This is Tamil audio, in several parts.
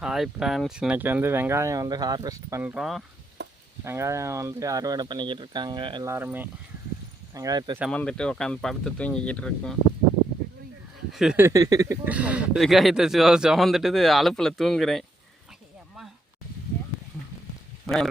ஹாய் ஃப்ரெண்ட்ஸ், இன்றைக்கி வந்து வெங்காயம் வந்து ஹார்வெஸ்ட் பண்ணுறோம். வெங்காயம் வந்து அறுவடை பண்ணிக்கிட்டு இருக்காங்க எல்லாருமே. வெங்காயத்தை செமந்துட்டு உட்காந்து படுத்து தூங்கிக்கிட்டு இருக்கோம். வெங்காயத்தை சுமந்துட்டு அலுப்பில் தூங்குறேன்.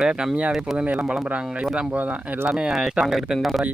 ரேட் கம்மியாகவே போதுன்னு எல்லாம் புலம்புறாங்க. இதுதான் போதான் எல்லாமே எக்ஸ்ட்ரா 25 ரூபாய்.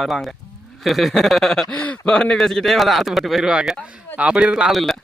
வருவாங்க பேசிக்கிட்டே வந்து ஆத்து போட்டு போயிடுவாங்க. அப்படி இருக்கு ஆள் இல்லை.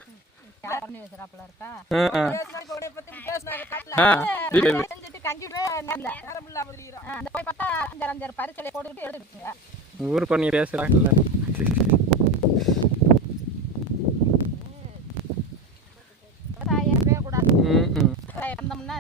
ஊர் பண்ணி பேசுறாங்கல்ல.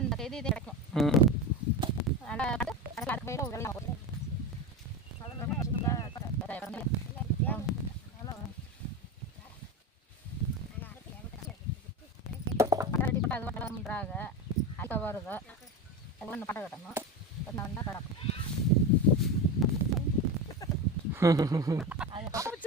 இந்த செய்தி கிடைக்கும்.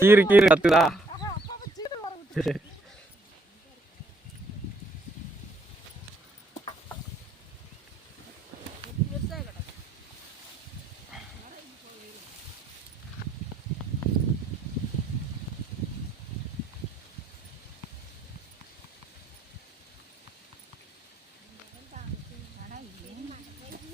கீறு கீறு கத்துதா.